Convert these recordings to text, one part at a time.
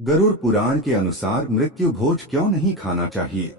गरुड़ पुराण के अनुसार मृत्यु भोज क्यों नहीं खाना चाहिए।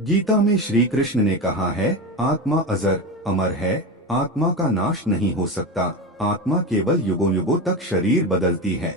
गीता में श्री कृष्ण ने कहा है, आत्मा अजर अमर है, आत्मा का नाश नहीं हो सकता, आत्मा केवल युगों युगों तक शरीर बदलती है।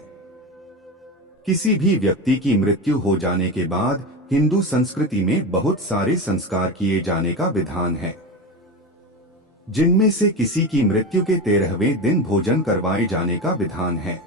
किसी भी व्यक्ति की मृत्यु हो जाने के बाद हिंदू संस्कृति में बहुत सारे संस्कार किए जाने का विधान है, जिनमें से किसी की मृत्यु के 13वें दिन भोजन करवाए जाने का विधान है।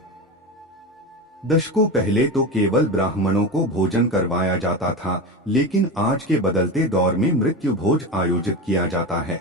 दशकों पहले तो केवल ब्राह्मणों को भोजन करवाया जाता था, लेकिन आज के बदलते दौर में मृत्यु भोज आयोजित किया जाता है।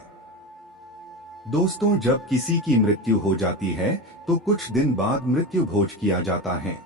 दोस्तों, जब किसी की मृत्यु हो जाती है तो कुछ दिन बाद मृत्यु भोज किया जाता है,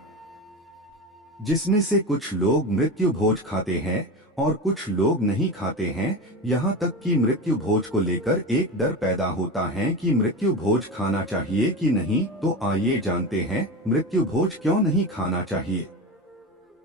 जिसमें से कुछ लोग मृत्यु भोज खाते हैं और कुछ लोग नहीं खाते हैं। यहाँ तक कि मृत्यु भोज को लेकर एक डर पैदा होता है कि मृत्यु भोज खाना चाहिए कि नहीं। तो आइए जानते हैं मृत्यु भोज क्यों नहीं खाना चाहिए।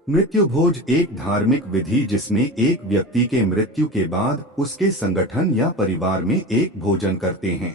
मृत्यु भोज एक धार्मिक विधि जिसमें एक व्यक्ति के मृत्यु के बाद उसके संगठन या परिवार में एक भोजन करते हैं।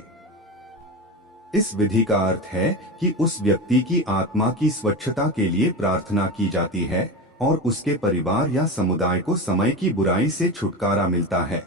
इस विधि का अर्थ है कि उस व्यक्ति की आत्मा की स्वच्छता के लिए प्रार्थना की जाती है और उसके परिवार या समुदाय को समय की बुराई से छुटकारा मिलता है।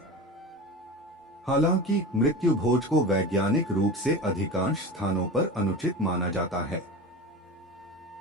हालांकि मृत्यु भोज को वैज्ञानिक रूप से अधिकांश स्थानों पर अनुचित माना जाता है,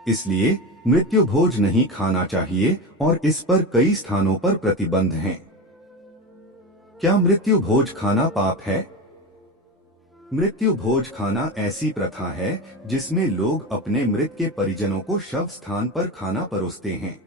इसलिए मृत्यु भोज नहीं खाना चाहिए और इस पर कई स्थानों पर प्रतिबंध हैं। क्या मृत्यु भोज खाना पाप है? मृत्यु भोज खाना ऐसी प्रथा है जिसमें लोग अपने मृत के परिजनों को शव स्थान पर खाना परोसते हैं।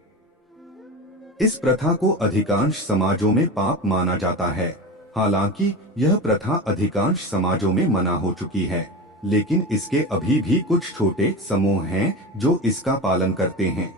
इस प्रथा को अधिकांश समाजों में पाप माना जाता है। हालांकि यह प्रथा अधिकांश समाजों में मना हो चुकी है, लेकिन इसके अभी भी कुछ छोटे समूह हैं जो इसका पालन करते हैं।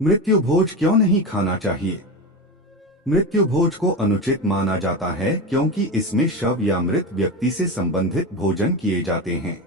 मृत्यु भोज क्यों नहीं खाना चाहिए? मृत्यु भोज को अनुचित माना जाता है क्योंकि इसमें शव या मृत व्यक्ति से संबंधित भोजन किए जाते हैं।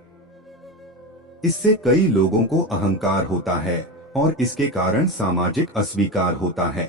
इससे कई लोगों को अहंकार होता है और इसके कारण सामाजिक अस्वीकार होता है।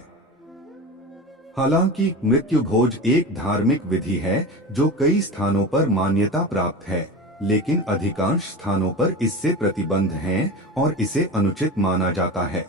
हालांकि मृत्यु भोज एक धार्मिक विधि है जो कई स्थानों पर मान्यता प्राप्त है, लेकिन अधिकांश स्थानों पर इससे प्रतिबंध हैं और इसे अनुचित माना जाता है।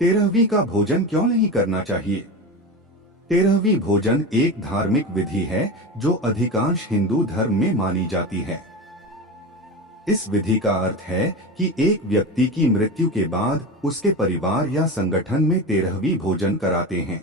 13वीं का भोजन क्यों नहीं करना चाहिए? 13वीं भोजन एक धार्मिक विधि है जो अधिकांश हिंदू धर्म में मानी जाती है। इस विधि का अर्थ है कि एक व्यक्ति की मृत्यु के बाद उसके परिवार या संगठन में 13वीं भोजन कराते हैं।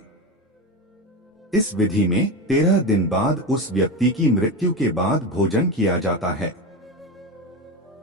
इस विधि में 13 दिन बाद उस व्यक्ति की मृत्यु के बाद भोजन किया जाता है।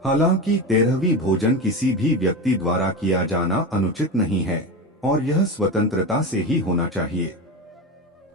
हालांकि 13वीं भोजन किसी भी व्यक्ति द्वारा किया जाना अनुचित नहीं है और यह स्वतंत्रता से ही होना चाहिए।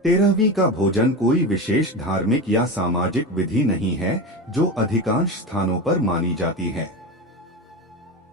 13वीं का भोजन कोई विशेष धार्मिक या सामाजिक विधि नहीं है जो अधिकांश स्थानों पर मानी जाती है।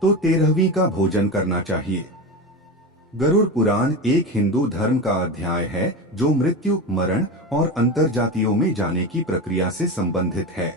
तो 13वीं का भोजन करना चाहिए। गरुड़ पुराण एक हिंदू धर्म का अध्याय है जो मृत्यु, मरण और अंतर्जातियों में जाने की प्रक्रिया से संबंधित है।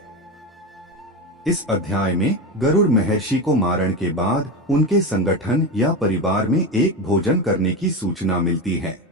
इस अध्याय में गरुड़ महर्षि को मारण के बाद उनके संगठन या परिवार में एक भोजन करने की सूचना मिलती है।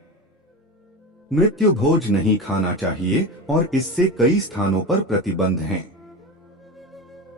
मृत्यु भोज नहीं खाना चाहिए और इससे कई स्थानों पर प्रतिबंध हैं।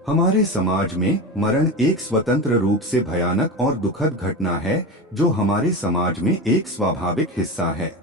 हमारे समाज में मरण एक स्वतंत्र रूप से भयानक और दुखद घटना है जो हमारे समाज में एक स्वाभाविक हिस्सा है।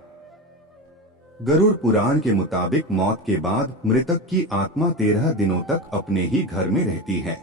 गरुड़ पुराण के मुताबिक मौत के बाद मृतक की आत्मा 13 दिनों तक अपने ही घर में रहती है।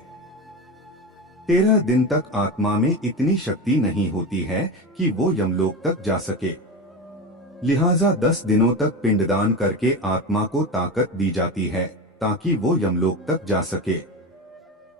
13 दिन तक आत्मा में इतनी शक्ति नहीं होती है कि वो यमलोक तक जा सके। लिहाजा 10 दिनों तक पिंडदान करके आत्मा को ताकत दी जाती है ताकि वो यमलोक तक जा सके।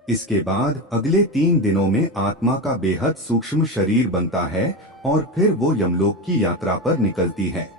इसके बाद अगले 3 दिनों में आत्मा का बेहद सूक्ष्म शरीर बनता है और फिर वो यमलोक की यात्रा पर निकलती है।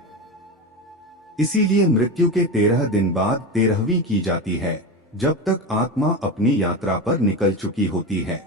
इसीलिए मृत्यु के 13 दिन बाद 13वीं की जाती है, जब तक आत्मा अपनी यात्रा पर निकल चुकी होती है।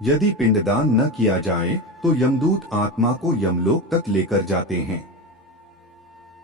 यदि पिंडदान न किया जाए तो यमदूत आत्मा को यमलोक तक लेकर जाते हैं।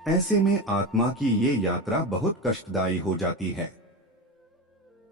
ऐसे में आत्मा की ये यात्रा बहुत कष्टदायी हो जाती है।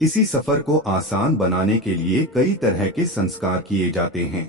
इसी सफर को आसान बनाने के लिए कई तरह के संस्कार किए जाते हैं।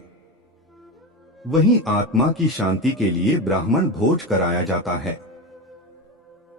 वहीं आत्मा की शांति के लिए ब्राह्मण भोज कराया जाता है।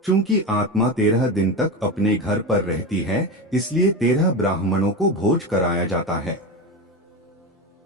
चूंकि आत्मा 13 दिन तक अपने घर पर रहती है, इसलिए 13 ब्राह्मणों को भोज कराया जाता है।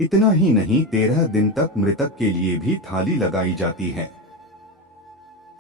इतना ही नहीं, 13 दिन तक मृतक के लिए भी थाली लगाई जाती है।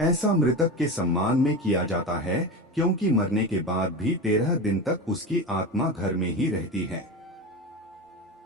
ऐसा मृतक के सम्मान में किया जाता है क्योंकि मरने के बाद भी 13 दिन तक उसकी आत्मा घर में ही रहती है।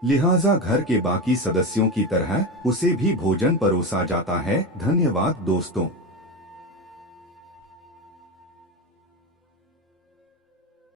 लिहाजा घर के बाकी सदस्यों की तरह उसे भी भोजन परोसा जाता है। धन्यवाद दोस्तों।